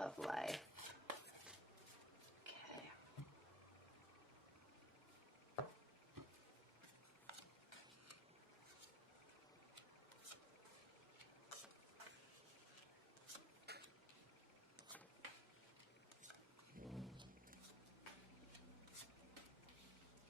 love life. Okay.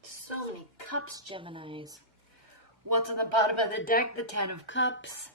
So many cups, Geminis. What's on the bottom of the deck? The Ten of Cups.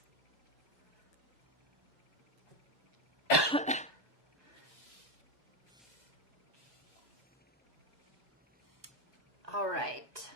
All right.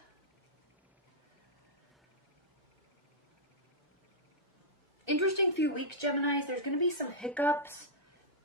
Interesting few weeks, Geminis. There's going to be some hiccups,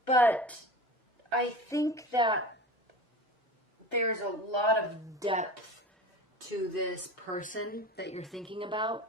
but I think that there's a lot of depth to this person that you're thinking about.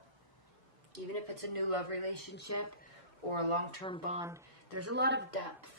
Even if it's a new love relationship or a long-term bond, there's a lot of depth.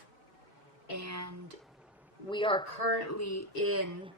And we are currently in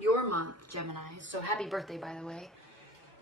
your month, Gemini. So happy birthday, by the way.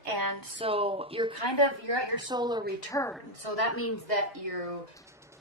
And so you're at your solar return. So that means that your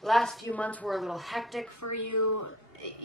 last few months were a little hectic for you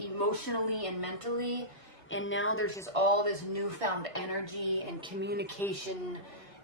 emotionally and mentally. And now there's just all this newfound energy and communication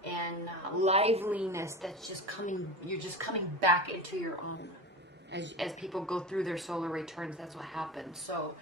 and liveliness that's just you're just coming back into your own. As people go through their solar returns, that's what happens. So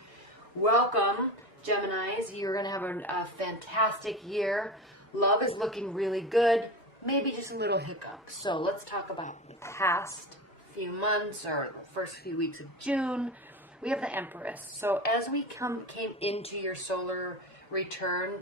welcome, Geminis. You're going to have a fantastic year. Love is looking really good. Maybe just a little hiccup. So let's talk about the past few months or the first few weeks of June. We have the Empress. So as we came into your solar return,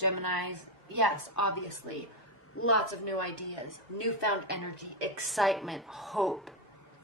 Geminis, yes, obviously, lots of new ideas, newfound energy, excitement, hope,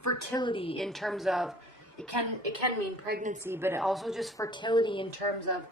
fertility in terms of, it can mean pregnancy, but it also just fertility in terms of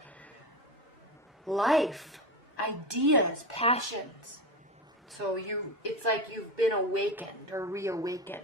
life, ideas, passions. So it's like you've been awakened or reawakened.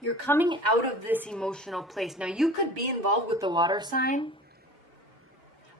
You're coming out of this emotional place. Now, you could be involved with the water sign.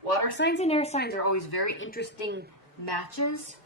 Water signs and air signs are always very interesting matches.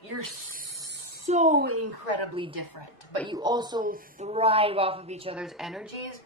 You're so incredibly different, but you also thrive off of each other's energies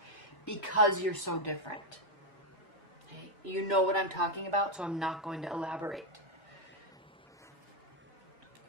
because you're so different. Okay? You know what I'm talking about, so I'm not going to elaborate.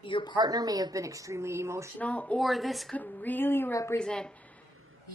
Your partner may have been extremely emotional, or this could really represent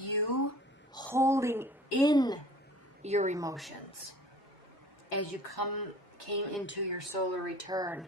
you holding in your emotions as you came into your solar return.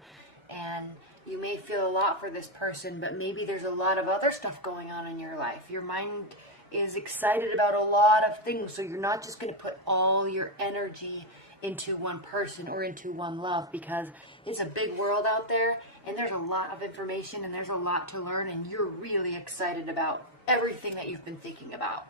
And you may feel a lot for this person, but maybe there's a lot of other stuff going on in your life. Your mind is excited about a lot of things, so you're not just going to put all your energy into one person or into one love, because it's a big world out there and there's a lot of information and there's a lot to learn, and you're really excited about everything that you've been thinking about.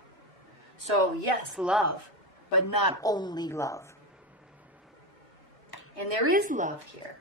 So yes, love, but not only love. And there is love here.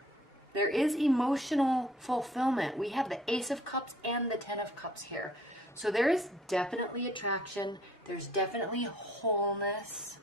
There is emotional fulfillment. We have the Ace of Cups and the Ten of Cups here. So there is definitely attraction. There's definitely wholeness.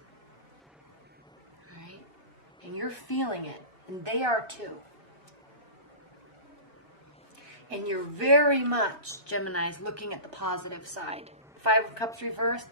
Right? And you're feeling it. And they are too. And you're very much, Geminis, looking at the positive side. Five of Cups reversed.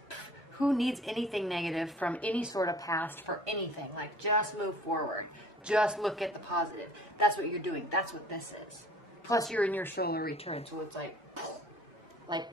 Who needs anything negative from any sort of past for anything? Like, just move forward. Just look at the positive. That's what you're doing. That's what this is. Plus, you're in your solar return, so it's like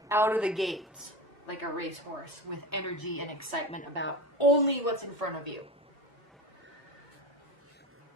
out of the gates, like a racehorse with energy and excitement about only what's in front of you.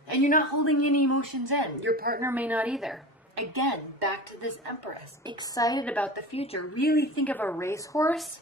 And you're not holding any emotions in. Your partner may not either. Again, back to this Empress. Excited about the future. Really think of a racehorse.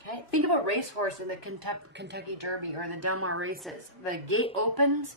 Okay? Think of a racehorse in the Kentucky Derby or the Del Mar races. The gate opens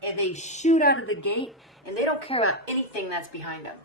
and they shoot out of the gate and they don't care about anything that's behind them.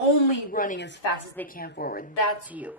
Only running as fast as they can forward. That's you.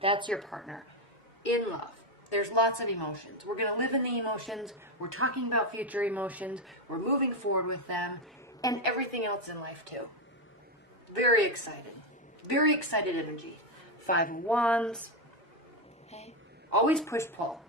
That's your partner. In love. There's lots of emotions. We're going to live in the emotions. We're talking about future emotions. We're moving forward with them. And everything else in life too. Very excited. Very excited energy. Five of Wands. Okay. Always push-pull.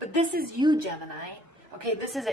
But this is you, Gemini. Okay, this is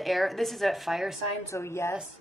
a fire sign, so yes,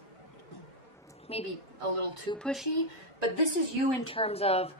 maybe a little too pushy. But this is you in terms of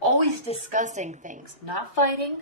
always discussing things, not fighting,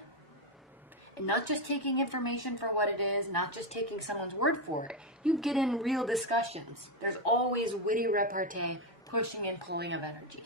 and not just taking information for what it is, not just taking someone's word for it. You get in real discussions. There's always witty repartee, pushing and pulling of energy,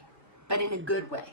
but in a good way.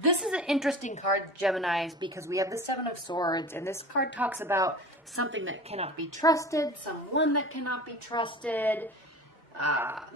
This is an interesting card, Geminis, because we have the Seven of Swords, and this card talks about something that cannot be trusted, someone that cannot be trusted.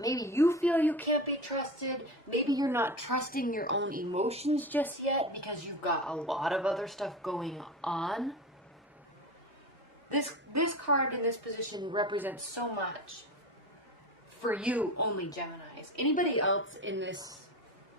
Maybe you feel you can't be trusted. Maybe you're not trusting your own emotions just yet because you've got a lot of other stuff going on. This card in this position represents so much for you only, Geminis. Anybody else in this,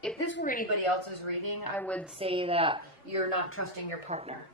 if this were anybody else's reading, I would say that you're not trusting your partner.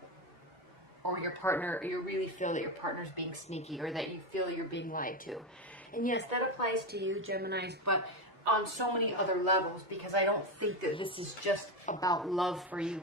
Or your partner, you really feel that your partner's being sneaky, or that you feel you're being lied to. And yes, that applies to you, Geminis, but on so many other levels, because I don't think that this is just about love for you.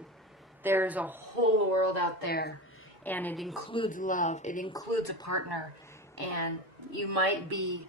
There's a whole world out there, and it includes love. It includes a partner, and you might be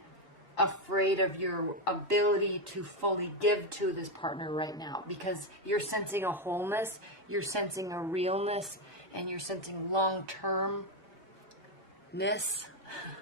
afraid of your ability to fully give to this partner right now, because you're sensing a wholeness, you're sensing a realness, and you're sensing long-termness.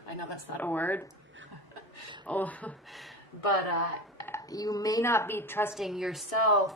I know that's not a word. But you may not be trusting yourself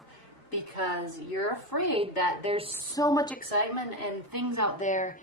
because you're afraid that there's so much excitement and things out there.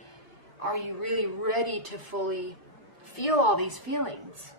Are you really ready to fully feel all these feelings?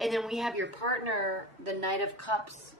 And then we have your partner, the Knight of Cups.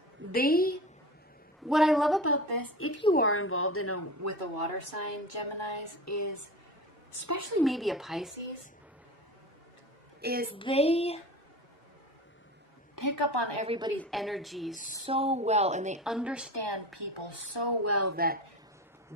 What I love about this, if you are involved with a water sign, Geminis, is, especially maybe a Pisces, is they pick up on everybody's energies so well, and they understand people so well that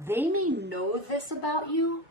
they may know this about you.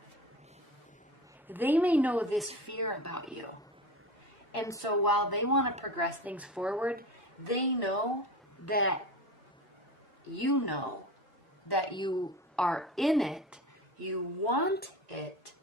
They may know this fear about you. And so while they want to progress things forward, they know that you are in it, you want it,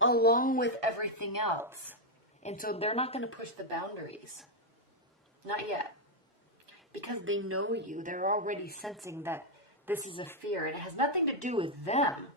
along with everything else. And so they're not going to push the boundaries. Not yet. Because they know you. They're already sensing that this is a fear. And it has nothing to do with them.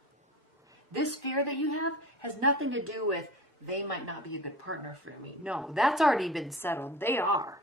This fear that you have has nothing to do with they might not be a good partner for me. No, that's already been settled. They are.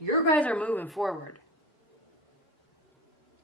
Your guys are moving forward.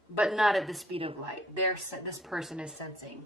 But not at the speed of light. This person is sensing,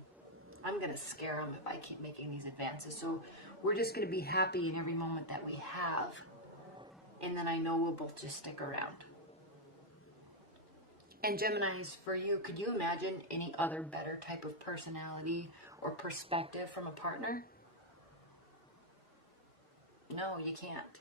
I'm going to scare them if I keep making these advances. So we're just going to be happy in every moment that we have. And then I know we'll both just stick around. And Geminis, for you, could you imagine any other better type of personality or perspective from a partner? No, you can't.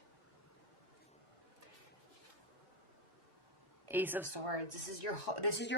Ace of Swords. This is your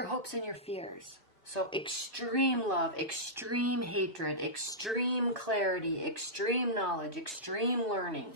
hopes and your fears. So extreme love, extreme hatred, extreme clarity, extreme knowledge, extreme learning,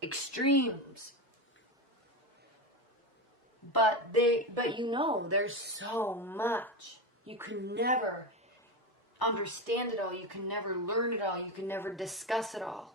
extremes. But you know, there's so much. You can never understand it all. You can never learn it all. You can never discuss it all.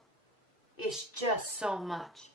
It's just so much.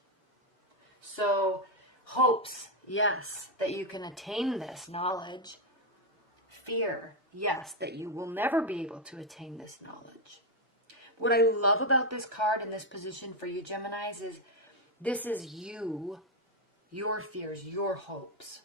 So hopes, yes, that you can attain this knowledge. Fear, yes, that you will never be able to attain this knowledge. What I love about this card in this position for you, Geminis, is this is you, your fears, your hopes.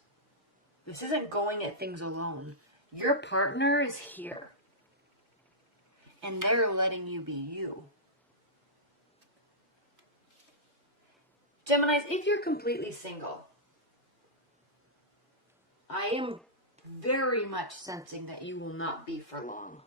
This isn't going at things alone. Your partner is here. And they're letting you be you. Geminis, if you're completely single, I am very much sensing that you will not be for long.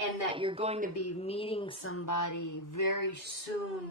And that you're going to be meeting somebody very soon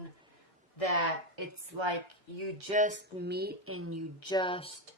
that it's like you just meet and you just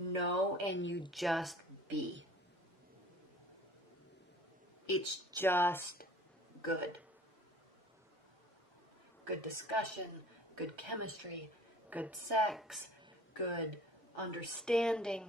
know and you just be. It's just good. Good discussion, good chemistry, good sex, good understanding.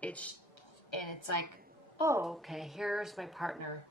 It's like, oh, okay, here's my partner.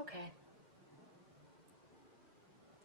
Okay.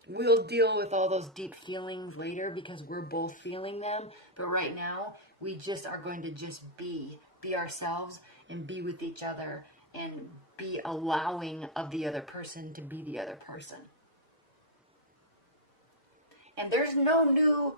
We'll deal with all those deep feelings later because we're both feeling them. But right now, we just are going to just be ourselves and be with each other and be allowing of the other person to be the other person. And there's no new,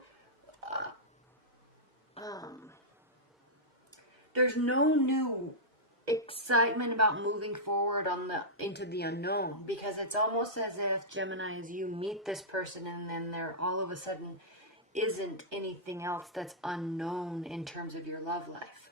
there's no new excitement about moving forward into the unknown, because it's almost as if, Geminis, you meet this person and then there all of a sudden isn't anything else that's unknown in terms of your love life.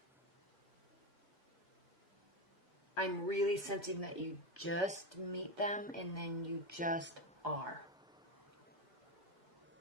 I'm really sensing that you just meet them and then you just are.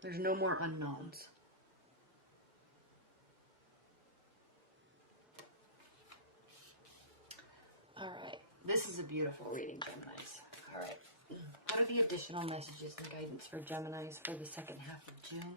There's no more unknowns. All right. This is a beautiful reading, Geminis. All right. What are the additional messages and guidance for Geminis for the second half of June?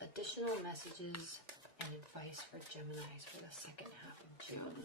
Additional messages and advice for Geminis for the second half of June.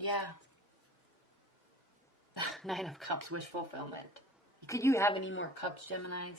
Yeah. 9 of Cups, wish fulfillment. Could you have any more cups, Geminis?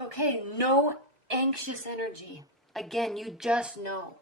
Okay, no anxious energy. Again, you just know.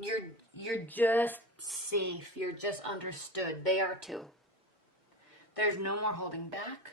You're just safe. You're just understood. They are too. There's no more holding back.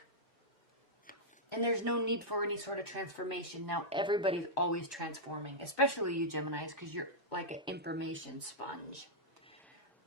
And there's no need for any sort of transformation. Now, everybody's always transforming, especially you Geminis, because you're like an information sponge.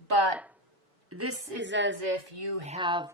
But this is as if you have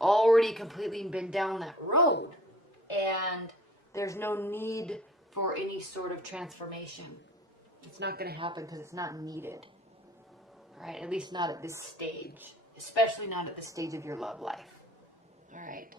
already completely been down that road, and there's no need for any sort of transformation. It's not going to happen because it's not needed. All right? At least not at this stage, especially not at the stage of your love life. All right?